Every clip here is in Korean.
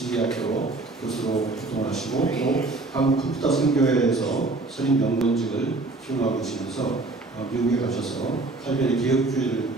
진대학교 교수로 활동을 하시고 또 한국 컴퓨터 선교회에서 선임 명문직을 수행하고 계시면서 미국에 가셔서 칼빈의 개혁주의를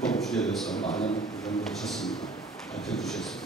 헌법주의에 대해서 많은 연구를 하셨습니다. 발표해 주시겠습니다.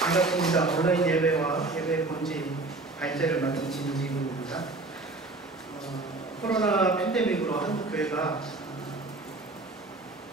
반갑습니다. 온라인 예배와 예배 본질 발제를 맡은 진지훈입니다. 코로나 팬데믹으로 한국 교회가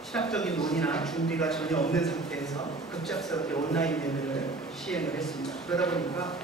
신학적인 논의나 준비가 전혀 없는 상태에서 급작스럽게 온라인 예배를 시행을 했습니다. 그러다 보니까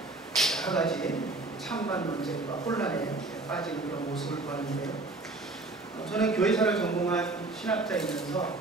여러 가지 찬반 논쟁과 혼란에 빠진 그런 모습을 보았는데요. 저는 교회사를 전공한 신학자이면서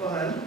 또한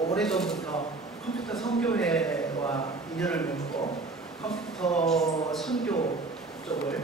오래전부터 컴퓨터 선교회와 인연을 맺고 컴퓨터 선교 쪽을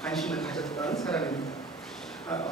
관심을 가졌던 사람입니다.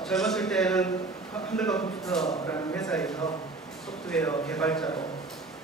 젊었을 때는 한글과 컴퓨터라는 회사에서 소프트웨어 개발자로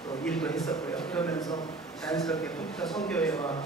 또 일도 했었고요. 그러면서 자연스럽게 컴퓨터 선교회와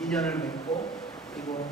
인연을 맺고 그리고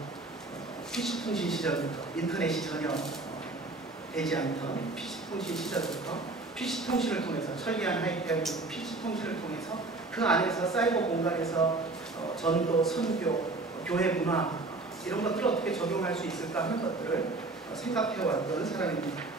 PC통신 시절부터 인터넷이 전혀 되지 않던 PC통신 시절부터 PC통신을 통해서 천리안 하이테크 PC통신을 통해서 그 안에서 사이버 공간에서 전도, 선교, 교회 문화 이런 것들을 어떻게 적용할 수 있을까 하는 것들을 생각해왔던 사람입니다.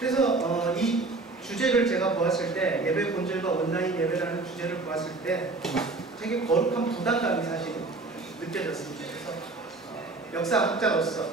그래서 이 주제를 제가 보았을 때 예배 본질과 온라인 예배라는 주제를 보았을 때 되게 거룩한 부담감이 사실 느껴졌습니다. 그래서 역사학자로서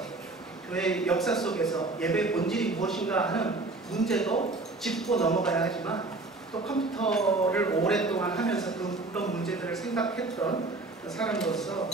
교회의 역사 속에서 예배의 본질이 무엇인가 하는 문제도 짚고 넘어가야 하지만 또 컴퓨터를 오랫동안 하면서 그런 문제들을 생각했던 사람으로서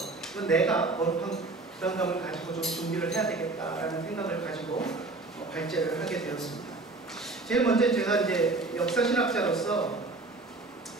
내가 거룩한 부담감을 가지고 좀 준비를 해야 되겠다라는 생각을 가지고 발제를 하게 되었습니다. 제일 먼저 제가 이제 역사신학자로서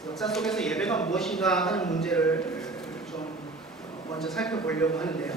역사 속에서 예배가 무엇인가 하는 문제를 좀 먼저 살펴보려고 하는데요.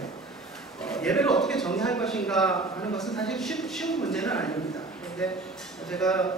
예배를 어떻게 정의할 것인가 하는 것은 사실 쉬운 문제는 아닙니다. 그런데 제가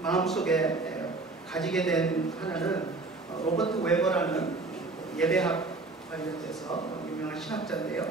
마음속에 가지게 된 하나는 로버트 웨버라는 예배학 관련돼서 유명한 신학자인데요.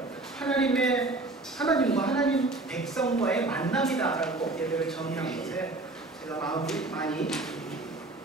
하나님과 하나님 백성과의 만남이다라고 예배를 정의한 것에 제가 마음이 많이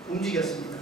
움직였습니다.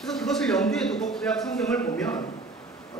그래서 그것을 염두에 두고 구약 성경을 보면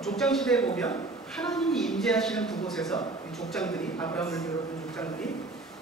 족장시대에 보면 하나님이 임재하시는 그곳에서 족장들이 아브라함을 비롯한 족장들이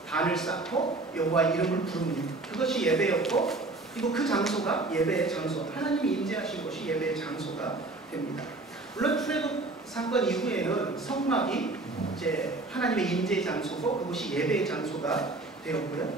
단을 쌓고 여호와 이름을 부릅니다. 그것이 예배였고 그리고 그 장소가 예배의 장소, 하나님이 임재하신 곳이 예배의 장소가 됩니다. 물론 출애굽 사건 이후에는 성막이 이제 하나님의 임재 장소고 그곳이 예배의 장소가 되었고요.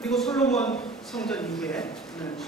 그리고 솔로몬 성전 이후에는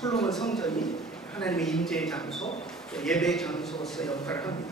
솔로몬 성전이 하나님의 임재의 장소, 예배의 장소로서 역할을 합니다.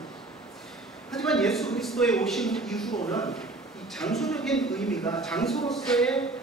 하지만 예수 그리스도의 오심 이후로는 이 장소적인 의미가 장소로서의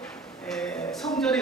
성전의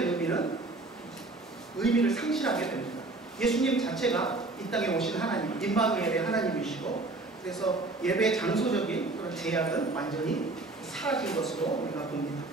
의미를 상실하게 됩니다. 예수님 자체가 이 땅에 오신 하나님, 임마누엘의 하나님이시고 그래서 예배의 장소적인 그런 제약은 완전히 사라진 것으로 우리가 봅니다.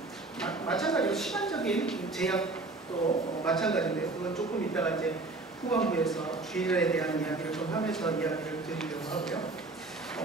마찬가지로 시간적인 제약도 마찬가지인데요. 그건 조금 이따가 이제 후반부에서 주일에 대한 이야기를 좀 하면서 이야기를 드리려고 하고요.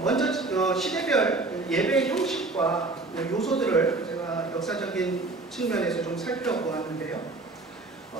먼저 시대별 예배의 형식과 요소들을 제가 역사적인 측면에서 좀 살펴보았는데요.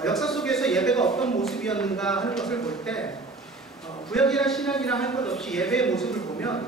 역사 속에서 예배가 어떤 모습이었는가 하는 것을 볼 때 구약이나 신약이나 할 것 없이 예배의 모습을 보면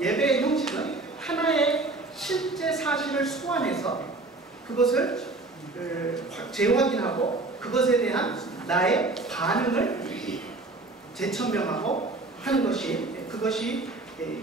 예배의 형식은 하나의 실제 사실을 소환해서 그것을 재확인하고 그것에 대한 나의 반응을 재천명하고 하는 그것이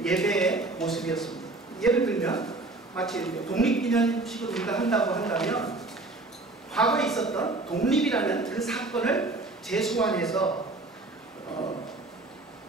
예배의 모습이었습니다. 예를 들면 마치 독립기념식을 우리가 한다고 한다면 과거에 있었던 독립이라는 그 사건을 재소환해서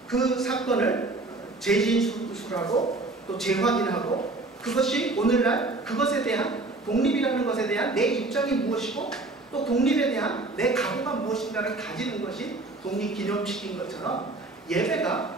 그 사건을 재진술하고 또 재확인하고 그것이 오늘날 그것에 대한 독립이라는 것에 대한 내 입장이 무엇이고 또 독립에 대한 내 각오가 무엇인가를 가지는 것이 독립기념식인 것처럼 예배가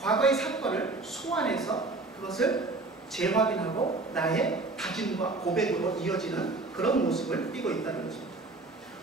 과거의 사건을 소환해서 그것을 재확인하고 나의 다짐과 고백으로 이어지는 그런 모습을 띠고 있다는 것입니다.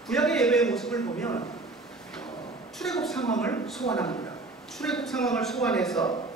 구약의 예배의 모습을 보면 출애굽 상황을 소환합니다. 출애굽 상황을 소환해서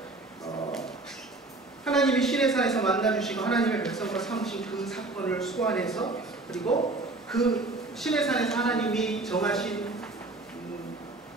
하나님이 시내산에서 만나주시고 하나님의 백성으로 삼으신 그 사건을 소환해서 그리고 그 시내산에서 하나님이 정하신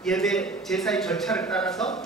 예배 제사의 절차를 따라서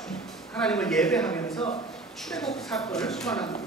하나님을 예배하면서 출애굽 사건을 소환합니다.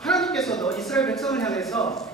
하나님께서도 이스라엘 백성을 향해서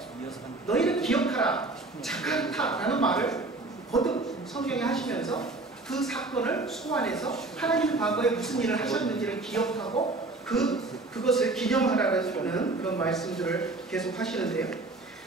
너희를 기억하라, 자카르타라는 말을 거듭 성경에 하시면서 그 사건을 소환해서 하나님이 과거에 무슨 일을 하셨는지를 기억하고 그것을 기념하라는 그런 말씀들을 계속 하시는데요.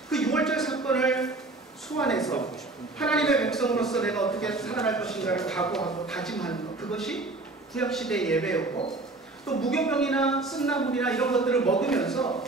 그 6월절 사건을 소환해서 하나님의 백성으로서 내가 어떻게 살아갈 것인가를 각오하고 다짐하는 것, 그것이 구약시대의 예배였고, 또 무교병이나 쓴나물이나 이런 것들을 먹으면서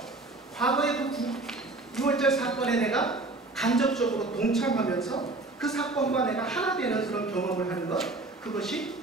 과거의 그 6월절 사건에 내가 간접적으로 동참하면서 그 사건과 내가 하나 되는 그런 경험을 하는 것, 그것이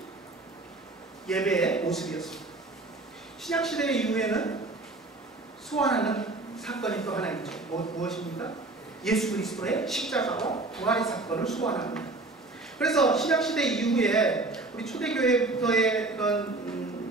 예배의 모습이었습니다. 신약시대 이후에는 소환하는 사건이 또 하나 있죠. 무엇입니까? 예수 그리스도의 십자가와 부활의 사건을 소환합니다. 그래서 신약시대 이후에 우리 초대교회부터의 그런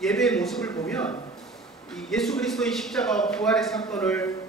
예배의 모습을 보면 이 예수 그리스도의 십자가와 부활의 사건을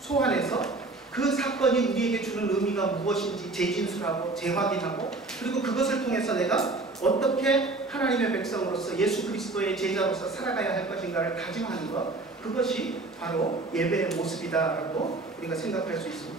소환해서 그 사건이 우리에게 주는 의미가 무엇인지 재진술하고 재확인하고, 그리고 그것을 통해서 내가 어떻게 하나님의 백성으로서 예수 그리스도의 제자로서 살아가야 할 것인가를 다짐하는 것, 그것이 바로 예배의 모습이다라고 우리가 생각할 수 있습니다.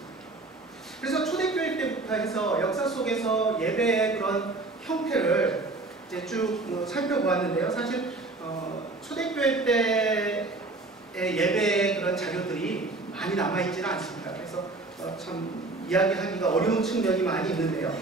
그래서 초대교회 때부터 해서 역사 속에서 예배의 그런 형태를 이제 쭉 살펴보았는데요. 사실 초대교회 때의 예배의 그런 자료들이 많이 남아있지는 않습니다. 그래서 참 이야기하기가 어려운 측면이 많이 있는데요.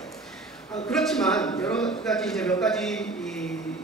그렇지만 여러 가지 이제 몇 가지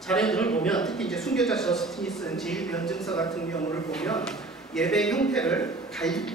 자료들을 보면, 특히 이제 순교자 저스틴이 쓴 제1변증서 같은 경우를 보면 예배의 형태를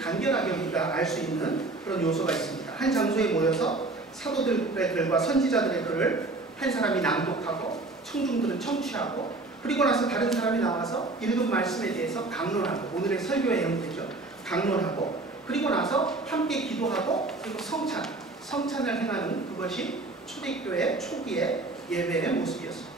간결하게 우리가 알 수 있는 그런 요소가 있습니다. 한 장소에 모여서 사도들의 글과 선지자들의 글을 한 사람이 낭독하고 청중들은 청취하고, 그리고 나서 다른 사람이 나와서 읽은 말씀에 대해서 강론하고, 오늘의 설교의 형태죠. 강론하고, 그리고 나서 함께 기도하고, 그리고 성찬을 행하는 그것이 초대교회 초기의 예배의 모습이었습니다.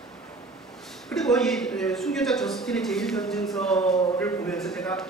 그리고 이 순교자 저스틴의 제1변증서를 보면서 제가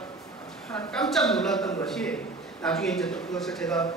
하나 깜짝 놀랐던 것이, 나중에 이제 또 그것을 제가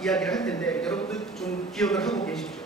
이야기를 할 텐데 여러분들 좀 기억을 하고 계십시오.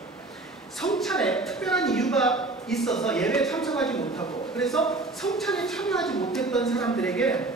성찬에 특별한 이유가 있어서 예배에 참석하지 못하고, 그래서 성찬에 참여하지 못했던 사람들에게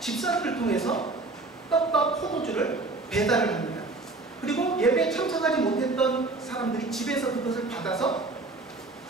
집사들을 통해서 떡과 포도주를 배달을 합니다. 그리고 예배에 참석하지 못했던 사람들이 집에서 그것을 받아서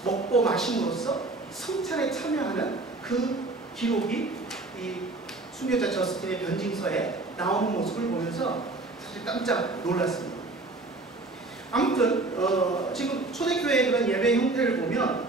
먹고 마심으로써 성찬에 참여하는 그 기록이 이 순교자 저스틴의 변증서에 나오는 모습을 보면서 사실 깜짝 놀랐습니다. 아무튼 지금 초대교회의 그런 예배 형태를 보면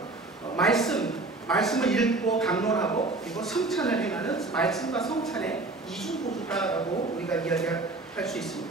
말씀을 읽고 강론하고, 그리고 성찬을 행하는 말씀과 성찬의 이중보수다라고 우리가 이야기할 수 있습니다.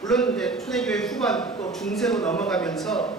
물론 이제 초대교회 후반 또 중세로 넘어가면서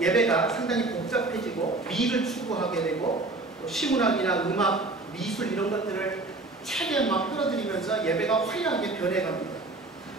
예배가 상당히 복잡해지고 미를 추구하게 되고, 또 시문학이나 음악, 미술 이런 것들을 최대한 막 끌어들이면서 예배가 화려하게 변해갑니다.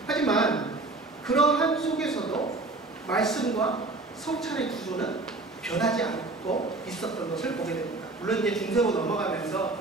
하지만 그러한 속에서도 말씀과 성찬의 구조는 변하지 않고 있었던 것을 보게 됩니다. 물론 이제 중세로 넘어가면서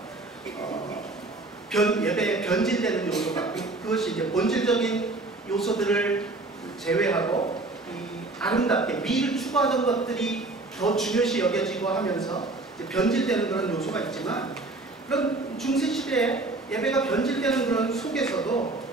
예배에 변질되는 요소가, 그것이 이제 본질적인 요소들을 제외하고 이 아름답게 미를 추구하던 것들이 더 중요시 여겨지고 하면서 이제 변질되는 그런 요소가 있지만, 그런 중세시대에 예배가 변질되는 그런 속에서도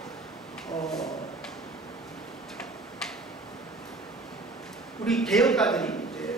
우리 개혁가들이 이제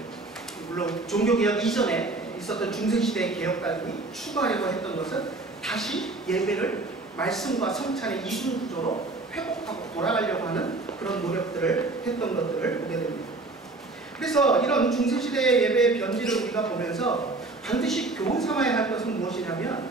물론 종교개혁 이전에 있었던 중세시대의 개혁가들이 추구하려고 했던 것은 다시 예배를 말씀과 성찬의 이중구조로 회복하고 돌아가려고 하는 그런 노력들을 했던 것들을 보게 됩니다. 그래서 이런 중세시대의 예배의 변질을 우리가 보면서 반드시 교훈 삼아야 할 것은 무엇이냐면,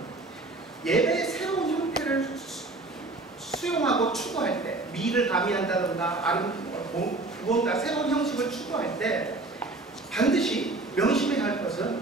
예배의 새로운 형태를 수용하고 추구할 때, 미를 가미한다든가 무언가 새로운 형식을 추구할 때 반드시 명심해야 할 것은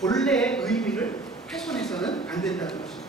본래의 의미를 훼손해서는 안 된다는 것입니다.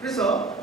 그래서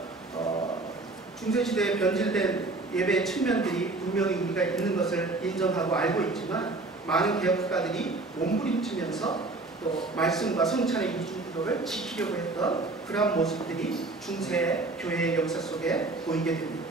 중세시대에 변질된 예배의 측면들이 분명히 우리가 있는 것을 인정하고 알고 있지만, 많은 개혁가들이 몸부림치면서 또 말씀과 성찬의 이중구조를 지키려고 했던 그러한 모습들이 중세 교회의 역사 속에 보이게 됩니다.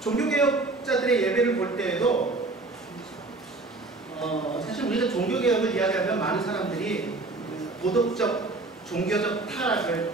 종교개혁자들의 예배를 볼 때에도 사실 우리가 종교개혁을 이야기하면 많은 사람들이 도덕적, 종교적 타락을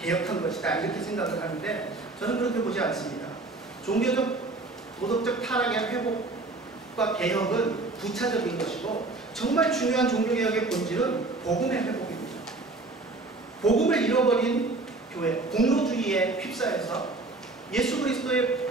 개혁한 것이다 이렇게 생각을 하는데 저는 그렇게 보지 않습니다. 종교적, 도덕적 타락의 회복과 개혁은 부차적인 것이고 정말 중요한 종교개혁의 본질은 복음의 회복입니다. 복음을 잃어버린 교회, 공로주의에 휩싸여서 예수 그리스도의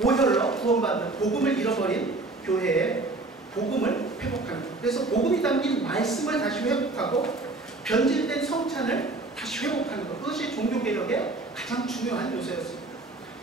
보혈로 구원받는 복음을 잃어버린 교회의 복음을 회복하는 것. 그래서 복음이 담긴 말씀을 다시 회복하고 변질된 성찬을 다시 회복하는 것. 그것이 종교개혁의 가장 중요한 요소였습니다.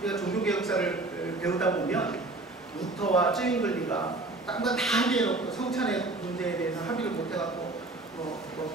우리가 종교개혁사를 배우다 보면 루터와 쯔윙글리가 딴 거 다 합의해놓고 성찬의 문제에 대해서 합의를 못해갖고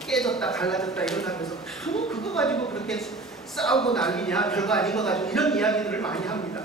깨졌다 갈라졌다 이런다면서 그거 가지고 그렇게 싸우고 난리냐 별거 아닌 거 가지고 이런 이야기들을 많이 합니다.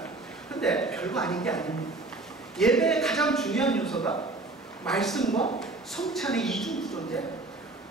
근데 별거 아닌 게 아닙니다. 예배의 가장 중요한 요소가 말씀과 성찬의 이중구조인데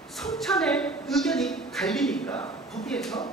성찬의 의견이 갈리니까 거기에서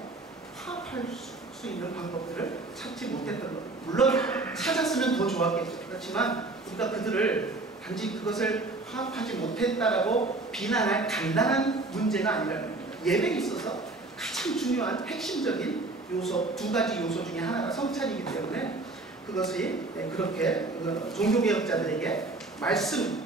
화합할 수 있는 방법들을 찾지 못했던 것. 물론 찾았으면 더 좋았겠죠. 그렇지만 우리가 그들을 단지 그것을 화합하지 못했다라고 비난할 간단한 문제가 아니라는 겁니다. 예배에 있어서 가장 중요한 핵심적인 요소, 두 가지 요소 중에 하나가 성찬이기 때문에 그것이 그렇게 종교개혁자들에게 말씀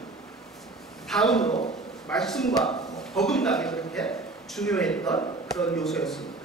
다음으로 말씀과 버금가게 그렇게 중요했던 그런 요소였습니다.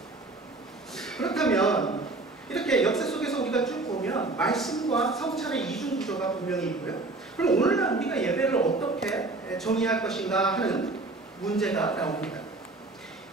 그렇다면 이렇게 역사 속에서 우리가 쭉 보면 말씀과 성찬의 이중구조가 분명히 있고요. 그럼 오늘날 우리가 예배를 어떻게 정의할 것인가 하는 문제가 나옵니다.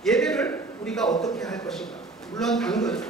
예배를 우리가 어떻게 할 것인가. 물론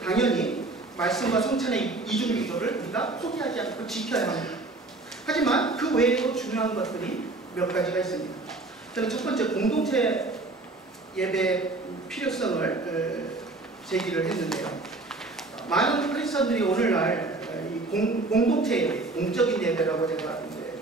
당연히 말씀과 성찬의 이중구조를 우리가 포기하지 않고 지켜야 합니다. 하지만 그 외에도 중요한 것들이 몇 가지가 있습니다. 저는 첫 번째 공동체 예배의 필요성을 제기를 했는데요. 많은 크리스천들이 오늘날 공동체 예배, 공적인 예배라고 제가 이제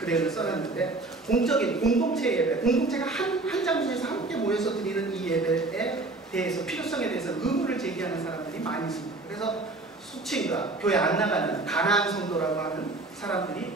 글을 써놨는데 공적인 공동체 예배, 공동체가 한 장소에서 함께 모여서 드리는 이 예배에 대해서 필요성에 대해서 의문을 제기하는 사람들이 많이 있습니다. 그래서 수친과 교회 안 나가는 가난한 성도라고 하는 사람들이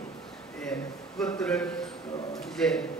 그것들을 이제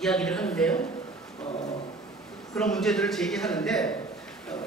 이야기를 하는데요. 그런 문제들을 제기하는데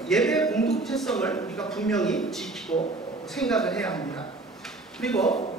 예배의 공동체성을 우리가 분명히 지키고 생각을 해야 합니다. 그리고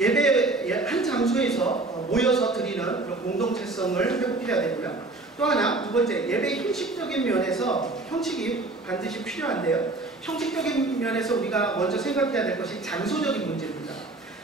예배 한 장소에서 모여서 드리는 그런 공동체성을 회복해야 되고요. 또 하나, 두 번째, 예배의 형식적인 면에서 형식이 반드시 필요한데요. 형식적인 면에서 우리가 먼저 생각해야 될 것이 장소적인 문제입니다.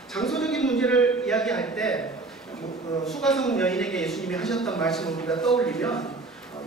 장소적인 문제를 이야기할 때 수가성 여인에게 예수님이 하셨던 말씀을 우리가 떠올리면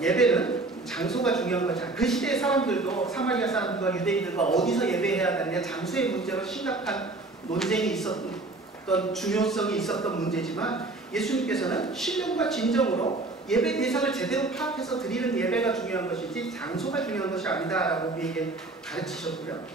예배는 장소가 중요한 거죠. 그 시대의 사람들도 사마리아 사람들과 유대인들과 어디서 예배해야 되느냐 장소의 문제로 심각한 논쟁이 있었던 중요성이 있었던 문제지만 예수님께서는 신령과 진정으로 예배 대상을 제대로 파악해서 드리는 예배가 중요한 것이지 장소가 중요한 것이 아니다라고 우리에게 가르치셨고요.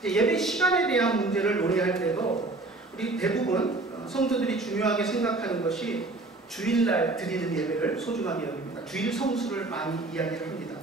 이제 예배 시간에 대한 문제를 논의할 때도 우리 대부분 성도들이 중요하게 생각하는 것이 주일날 드리는 예배를 소중하게 여깁니다. 주일 성수를 많이 이야기를 합니다.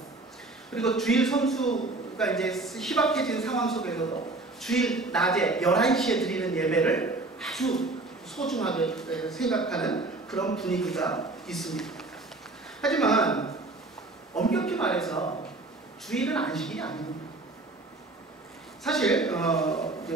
그리고 주일 성수가 이제 희박해진 상황 속에서도 주일 낮에 11시에 드리는 예배를 아주 소중하게 생각하는 그런 분위기가 있습니다. 하지만 엄격히 말해서 주일은 안식일이 아닙니다. 사실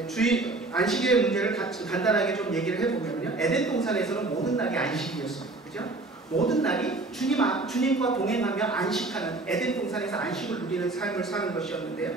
주일 안식일의 문제를 간단하게 좀 얘기를 해보면요. 에덴 동산에서는 모든 날이 안식이었습니다. 그죠? 모든 날이 주님과 동행하며 안식하는 에덴 동산에서 안식을 누리는 삶을 사는 것이었는데요.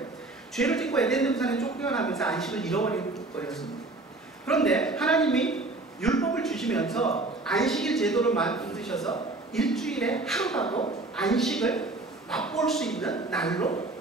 죄를 짓고 에덴 동산에 쫓겨나면서 안식을 잃어버린 거였습니다. 그런데 하나님이 율법을 주시면서 안식일 제도를 만드셔서 일주일에 하루라도 안식을 맛볼 수 있는 날로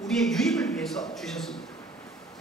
우리의 유익을 위해서 주셨습니다.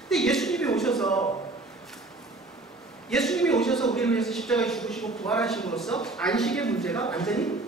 근데 예수님이 오셔서 우리를 위해서 십자가에 죽으시고 부활하심으로써 안식의 문제가 완전히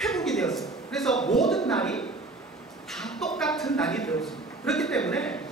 회복이 되었습니다. 그래서 모든 날이 다 똑같은 날이 되었습니다. 그렇기 때문에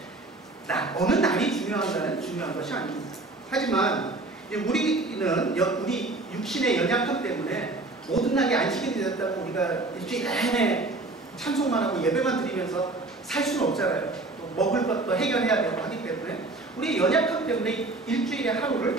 어느 날이 중요한가는 중요한 것이 아닙니다. 하지만 우리 육신의 연약함 때문에 모든 날이 안식이 되었다고 우리가 일주일 내내 찬송만 하고 예배만 드리면서 살 수는 없잖아요. 또 먹을 것도 해결해야 되고 하기 때문에 우리의 연약함 때문에 일주일의 하루를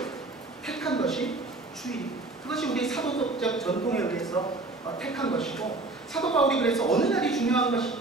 택한 것이 주일. 그것이 우리 사도적 전통에 의해서 택한 것이고, 사도 바울이 그래서 어느 날이 중요한 것이,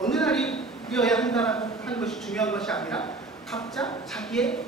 어느 날이어야 한다는 하는 것이 중요한 것이 아니라 각자 자기의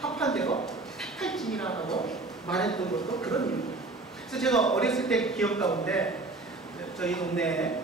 합한 대로 택할지니라고 말했던 것도 그런 이유입니다. 그래서 제가 어렸을 때 기억 가운데 저희 동네에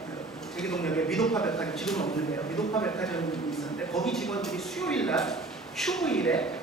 제기동역에 미도파 백화점, 지금은 없는데요, 미도파 백화점이 있었는데 거기 직원들이 수요일날 휴무일에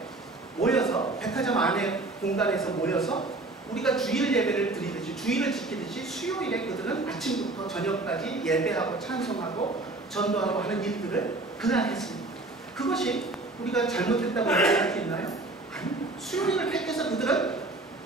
모여서 백화점 안에 공간에서 모여서 우리가 주일 예배를 드리듯이 주일을 지키듯이 수요일에 그들은 아침부터 저녁까지 예배하고 찬송하고 전도하고 하는 일들을 그날 했습니다. 그것이 우리가 잘못했다고 얘기할 수 있나요? 아니, 수요일을 택해서 그들은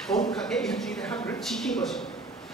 거룩하게 일주일의 하루를 지킨 것입니다.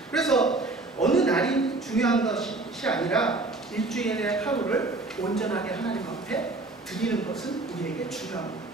그래서 어느 날이 중요한 것이 아니라 일주일의 하루를 온전하게 하나님 앞에 드리는 것은 우리에게 중요합니다.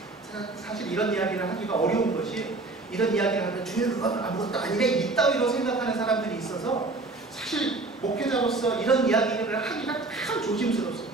사실 이런 이야기를 하기가 어려운 것이, 이런 이야기를 하면 주일 그건 아무것도 아니래 이따위로 생각하는 사람들이 있어서 사실 목회자로서 이런 이야기를 하기가 참 조심스럽습니다.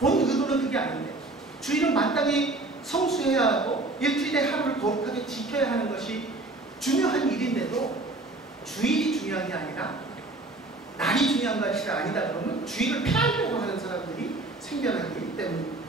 본 의도는 그게 아닌데 주일은 마땅히 성수해야 하고 일주일의 하루를 거룩하게 지켜야 하는 것이 중요한 일인데도 주일이 중요한 게 아니라 날이 중요한 것이 아니다 그러면 주일을 폐하려고 하는 사람들이 생겨나기 때문입니다.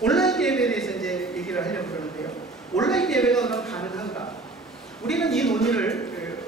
온라인 예배에 대해서 이제 얘기를 하려고 그러는데요. 온라인 예배가 그럼 가능한가? 우리는 이 논의를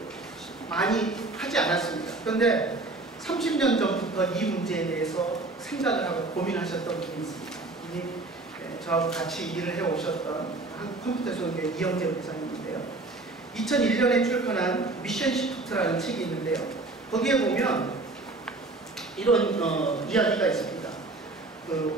많이 하지 않았습니다. 그런데 30년 전부터 이 문제에 대해서 생각을 하고 고민하셨던 분이 있습니다. 이미 저하고 같이 일을 해오셨던 한국 컴퓨터 소속의 이영재 목사님인데요. 2001년에 출판한 미션 시프트라는 책이 있는데요. 거기에 보면 이런 이야기가 있습니다.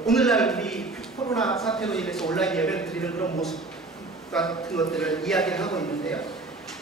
오늘날 우리 코로나 사태로 인해서 온라인 예배를 드리는 그런 모습 같은 것들을 이야기를 하고 있는데요.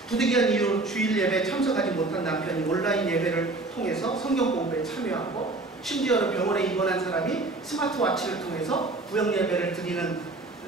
부득이한 이유로 주일 예배에 참석하지 못한 남편이 온라인 예배를 통해서 성경 공부에 참여하고, 심지어 병원에 입원한 사람이 스마트워치를 통해서 구역 예배를 드리는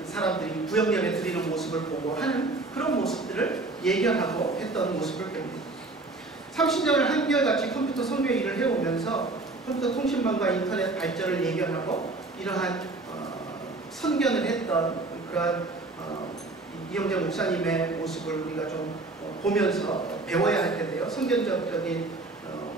사람들이 구역 예배 드리는 모습을 보고 하는 그런 모습들을 예견하고 했던 모습을 봅니다. 30년을 한결같이 컴퓨터 선교 일을 해오면서 컴퓨터 통신망과 인터넷 발전을 예견하고 이러한 선견을 했던 그러한 이영재 목사님의 모습을 우리가 좀 보면서 배워야 할 텐데요. 선견적인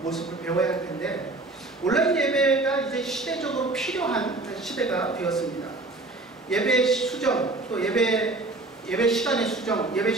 모습을 배워야 할 텐데, 온라인 예배가 이제 시대적으로 필요한 시대가 되었습니다. 예배 수정, 또 예배 시간의 수정, 예배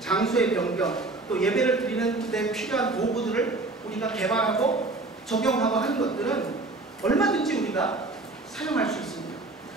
장소의 변경, 또 예배를 드리는 데 필요한 도구들을 우리가 개발하고 적용하고 하는 것들은 얼마든지 우리가 사용할 수 있습니다.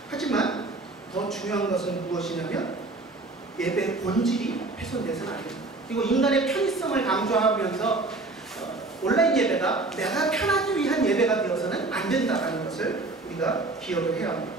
하지만 더 중요한 것은 무엇이냐면 예배의 본질이 훼손돼서는 안 됩니다. 그리고 인간의 편의성을 강조하면서 온라인 예배가 내가 편하기 위한 예배가 되어서는 안 된다는 것을 우리가 기억을 해야 합니다.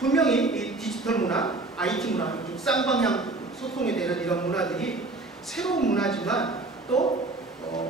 분명히 이 디지털 문화, IT 문화, 좀 쌍방향 소통이 되는 이런 문화들이 새로운 문화지만 또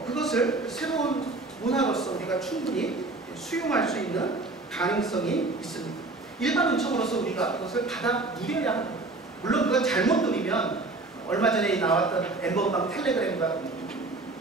그것을 새로운 문화로서 우리가 충분히 수용할 수 있는 가능성이 있습니다. 일반 은총으로서 우리가 그것을 받아 누려야 합니다. 물론 그건 잘못 누리면 얼마 전에 나왔던 엠번방 텔레그램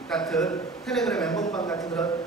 엠번방 같은 그런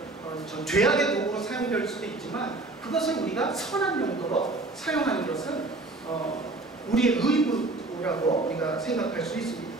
죄악의 도구로 사용될 수도 있지만, 그것을 우리가 선한 용도로 사용하는 것은 우리의 의무라고 우리가 생각할 수 있습니다.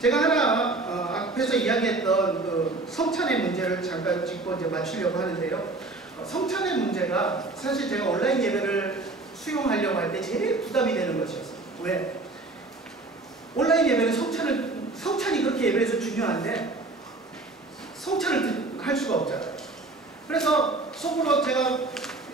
제가 하나 앞에서 이야기했던 그 성찬의 문제를 잠깐 짚고 이제 맞추려고 하는데요. 성찬의 문제가 사실 제가 온라인 예배를 수용하려고 할 때 제일 부담이 되는 것이었어요. 왜? 온라인 예배는 성찬이 그렇게 예배에서 중요한데 성찬을 할 수가 없잖아요. 그래서 속으로 제가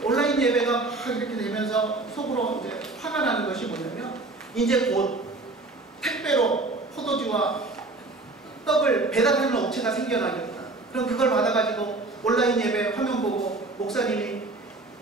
온라인 예배가 이렇게 되면서 속으로 이제 화가 나는 것이 뭐냐면, 이제 곧 택배로 포도주와 떡을 배달하는 업체가 생겨나겠다. 그럼 그걸 받아가지고 온라인 예배 화면 보고 목사님이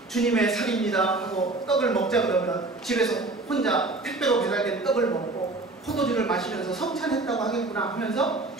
주님의 살입니다 하고 떡을 먹자 그러면 집에서 혼자 택배로 배달된 떡을 먹고 포도주를 마시면서 성찬했다고 하겠구나 하면서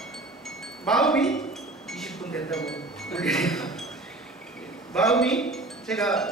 마음이 20분 됐다고 마음이 제가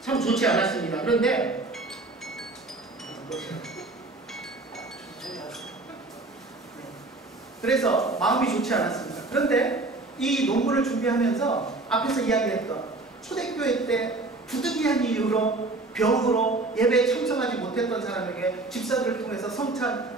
참 좋지 않았습니다. 그런데 그래서 마음이 좋지 않았습니다. 그런데 이 논문을 준비하면서 앞에서 이야기했던 초대교회 때 부득이한 이유로 병으로 예배에 참석하지 못했던 사람에게 집사들을 통해서 성찬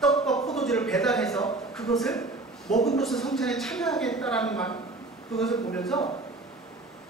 떡과 포도주를 배달해서 그것을 먹음으로써 성찬에 참여하겠다라는 말, 그것을 보면서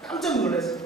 깜짝 놀랐어요.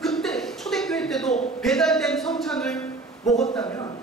그때 초대교회 때도 배달된 성찬을 먹었다면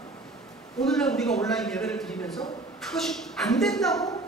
오늘날 우리가 온라인 예배를 드리면서 그것이 안 된다고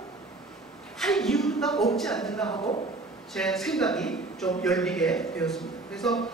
할 이유가 없지 않는가 하고 제 생각이 좀 열리게 되었습니다. 그래서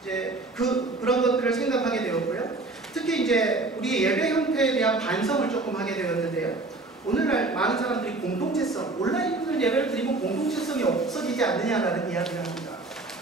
이제 그런 것들을 생각하게 되었고요. 특히 이제 우리 예배 형태에 대한 반성을 조금 하게 되었는데요. 오늘날 많은 사람들이 공동체성, 온라인 예배를 드리고 공동체성이 없어지지 않느냐라는 이야기를 합니다.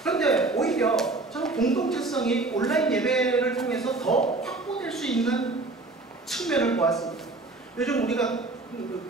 그런데 오히려 저는 공동체성이 온라인 예배를 통해서 더 확보될 수 있는 측면을 보았습니다. 요즘 우리가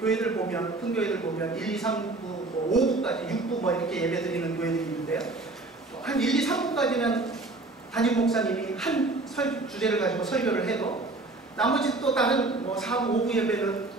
교회들 보면, 큰 교회들 보면 1, 2, 3부, 5부까지, 6부 뭐 이렇게 예배 드리는 교회들이 있는데요. 한 1, 2, 3부까지는 담임 목사님이 한 주제를 가지고 설교를 해도 나머지 또 다른 4부, 5부 예배는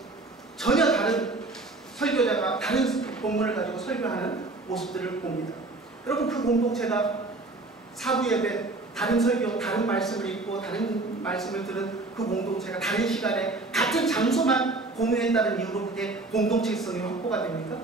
전혀 다른 설교자가 다른 본문을 가지고 설교하는 모습들을 봅니다. 여러분, 그 공동체가 4부 예배 다른 설교, 다른 말씀을 읽고 다른 말씀을 들은 그 공동체가 다른 시간에 같은 장소만 공유했다는 이유로 그게 공동체성이 확보가 됩니까?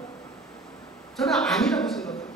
저는 아니라고 생각합니다.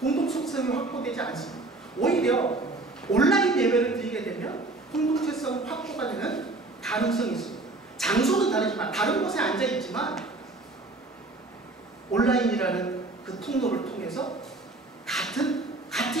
공동체성이 확보되지 않습니다. 오히려 온라인 예배를 드리게 되면 공동체성 확보가 되는 가능성이 있습니다. 장소는 다르지만 다른 곳에 앉아 있지만 온라인이라는 그 통로를 통해서 같은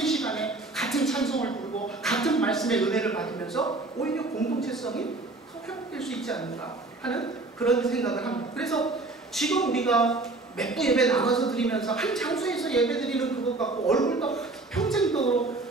시간에 같은 찬송을 부르고 같은 말씀의 은혜를 받으면서 오히려 공동체성이 더 회복될 수 있지 않는가 하는 그런 생각을 합니다. 그래서 지금 우리가 몇 부 예배 나눠서 드리면서 한 장소에서 예배 드리는 그것 갖고 얼굴도 평생도록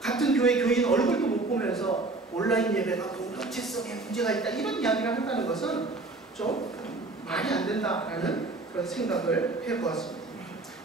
같은 교회 교인 얼굴도 못 보면서 온라인 예배가 공동체성에 문제가 있다 이런 이야기를 한다는 것은 좀 말이 안 된다라는 그런 생각을 해보았습니다.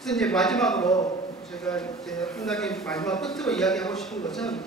그래서 이제 마지막으로 제가 이제 한 가지 마지막 끝으로 이야기하고 싶은 것은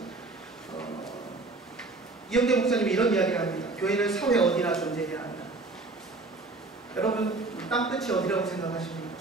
이영대 목사님이 이런 이야기를 합니다. 교회는 사회 어디나 존재해야 한다. 여러분, 땅끝이 어디라고 생각하십니까?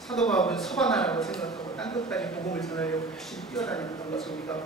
사도 바울은 서바나라고 생각하고 땅끝까지 복음을 전하려고 열심히 뛰어다니는 것을 우리가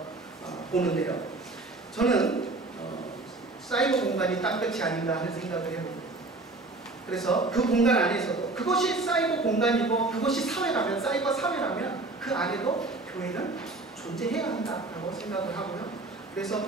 보는데요. 저는 사이버 공간이 땅끝이 아닌가 하는 생각을 해봅니다. 그래서 그 공간 안에서도 그것이 사이버 공간이고 그것이 사회라면, 사이버 사회라면 그 안에도 교회는 존재해야 한다고 생각을 하고요. 그래서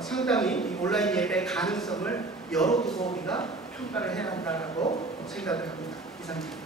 상당히 이 온라인 예배의 가능성을 열어두고 우리가 평가를 해야 한다고 생각을 합니다. 이상입니다.